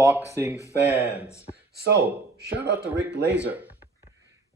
boxing fans. So, shout out to Rick Glaser.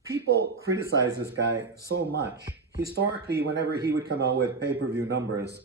People criticize this guy so much. Historically, whenever he would come out with pay-per-view numbers,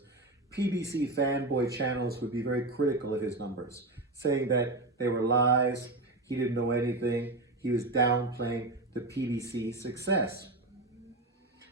PBC fanboy channels would be very critical of his numbers, saying that they were lies, he didn't know anything, he was downplaying the PBC success.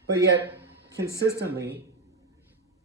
But yet, consistently,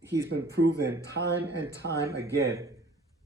he's been proven time and time again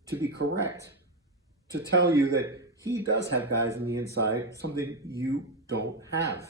to be correct, to tell you that he does have guys on the inside, something you don't have.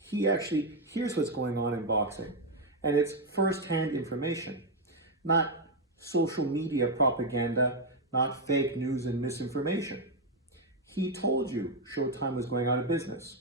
He actually hears what's going on in boxing, and it's first-hand information, not social media propaganda, not fake news and misinformation. He told you Showtime was going out of business.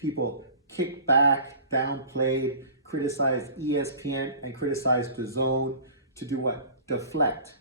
People kicked back, downplayed, criticized ESPN and criticized DAZN to do what? Deflect.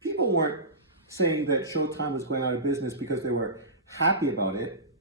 People weren't saying that Showtime was going out of business because they were happy about it,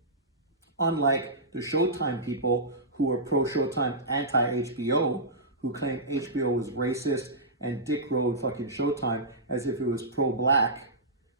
unlike the Showtime people who were pro-Showtime, anti-HBO, who claimed HBO was racist and dick rode fucking Showtime as if it was pro-black,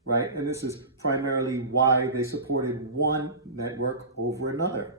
right? And this is primarily why they supported one network over another,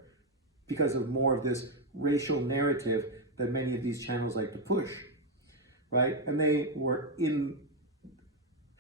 because of more of this racial narrative that many of these channels like to push, right? And they were in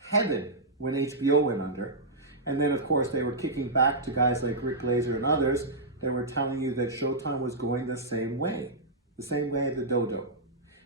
heaven when HBO went under. And then, of course, they were kicking back to guys like Rick Glaser and others that were telling you that Showtime was going the same way of the dodo.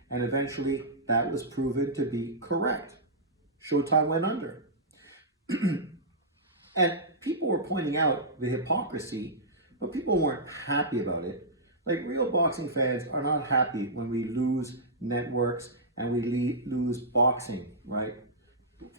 And eventually, that was proven to be correct. Showtime went under. And people were pointing out the hypocrisy, but people weren't happy about it. Like, real boxing fans are not happy when we lose networks and we lose boxing, right?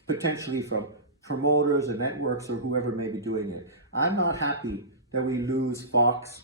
Potentially from promoters or networks or whoever may be doing it. I'm not happy that we lose Fox,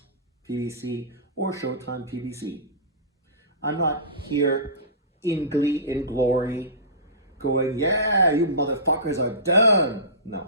PBC, or Showtime, PBC. I'm not here in glee, in glory, going, yeah, you motherfuckers are done. No.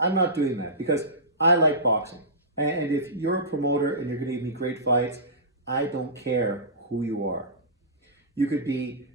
I'm not doing that because I like boxing. And if you're a promoter and you're going to give me great fights, I don't care who you are. You could be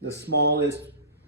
the smallest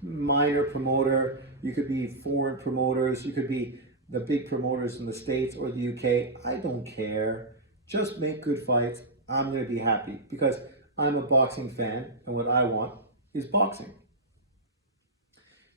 minor promoter, you could be foreign promoters, you could be the big promoters in the States or the UK. I don't care. Just make good fights. I'm going to be happy because I'm a boxing fan and what I want is boxing.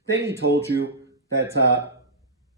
Then he told you that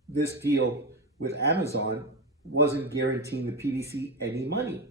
this deal with Amazon wasn't guaranteeing the PBC any money.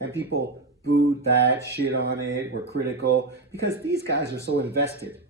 And people booed that, shit on it, were critical, because these guys are so invested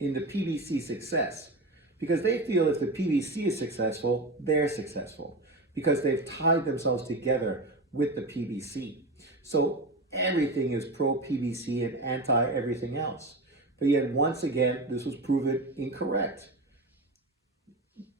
in the PBC success. Because they feel if the PBC is successful, they're successful. Because they've tied themselves together with the PBC. So everything is pro-PBC and anti-everything else. But yet, once again, this was proven incorrect.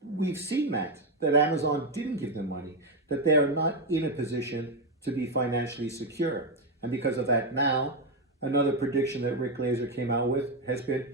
We've seen that Amazon didn't give them money, that they are not in a position to be financially secure. And because of that now, another prediction that Rick Glaser came out with has been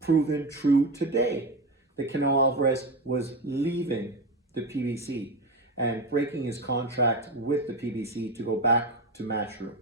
proven true today. That Canelo Alvarez was leaving the PBC and breaking his contract with the PBC to go back to Matchroom.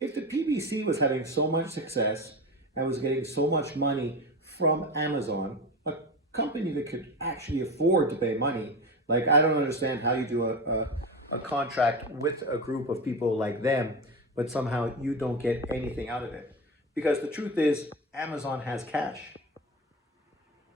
If the PBC was having so much success and was getting so much money from Amazon, a company that could actually afford to pay money, like, I don't understand how you do a contract with a group of people like them, but somehow you don't get anything out of it. Because the truth is, Amazon has cash,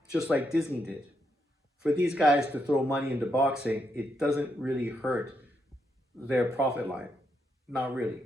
just like Disney did. For these guys to throw money into boxing, it doesn't really hurt their profit line. Not really.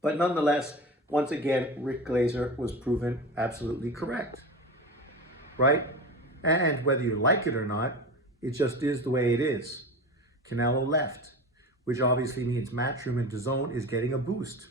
But nonetheless, once again, Rick Glaser was proven absolutely correct, right? And whether you like it or not, it just is the way it is. Canelo left, which obviously means Matchroom and DAZN is getting a boost.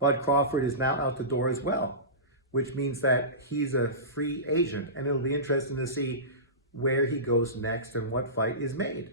Bud Crawford is now out the door as well, which means that he's a free agent, and it'll be interesting to see where he goes next and what fight is made.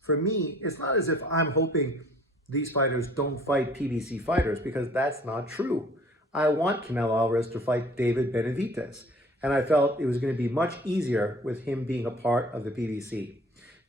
For me, it's not as if I'm hoping these fighters don't fight PBC fighters, because that's not true. I want Canelo Alvarez to fight David Benavidez, and I felt it was going to be much easier with him being a part of the PBC.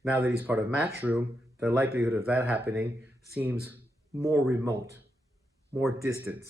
Now that he's part of Matchroom, the likelihood of that happening seems more remote, more distant.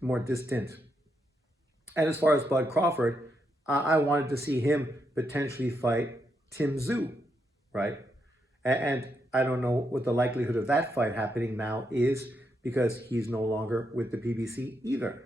And as far as Bud Crawford, I wanted to see him potentially fight Tim Tszyu, right? And I don't know what the likelihood of that fight happening now is because he's no longer with the PBC either.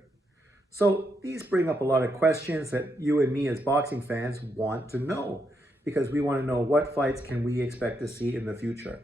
So these bring up a lot of questions that you and me as boxing fans want to know because we want to know what fights can we expect to see in the future.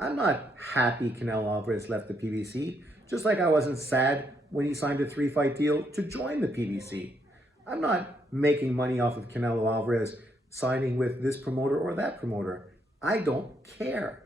I'm not happy Canelo Alvarez left the PBC, just like I wasn't sad when he signed a 3-fight deal to join the PBC. I'm not making money off of Canelo Alvarez signing with this promoter or that promoter. I don't care.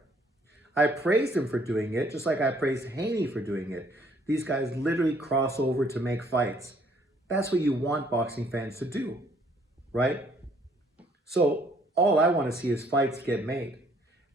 I praised him for doing it, just like I praised Haney for doing it. These guys literally cross over to make fights. That's what you want boxing fans to do, right? So all I want to see is fights get made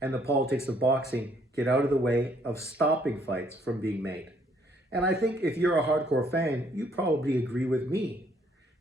and the politics of boxing get out of the way of stopping fights from being made. And I think if you're a hardcore fan, you probably agree with me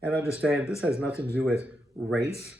and understand this has nothing to do with race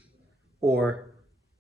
or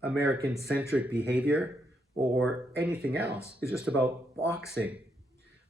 American-centric behavior or anything else. It's just about boxing.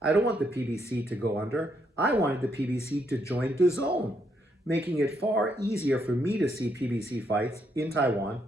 I don't want the PBC to go under. I wanted the PBC to join DAZN, making it far easier for me to see PBC fights in Taiwan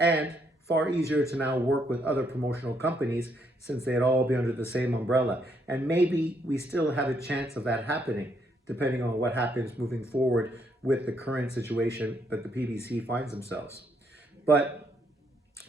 and far easier to now work with other promotional companies since they'd all be under the same umbrella. And maybe we still have a chance of that happening, depending on what happens moving forward with the current situation that the PBC finds themselves. But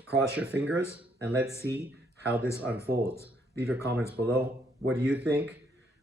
cross your fingers and let's see how this unfolds. Leave your comments below. What do you think?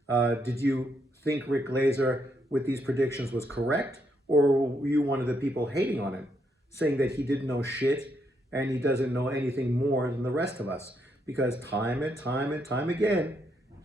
Did you think Rick Glaser with these predictions was correct? Or were you one of the people hating on him, saying that he didn't know shit and he doesn't know anything more than the rest of us? Because time and time and time again,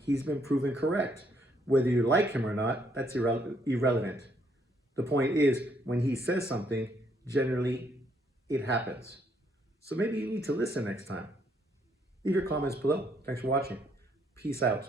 he's been proven correct. Whether you like him or not, that's irrelevant. The point is, when he says something, generally it happens. So maybe you need to listen next time. Leave your comments below. Thanks for watching. Peace out.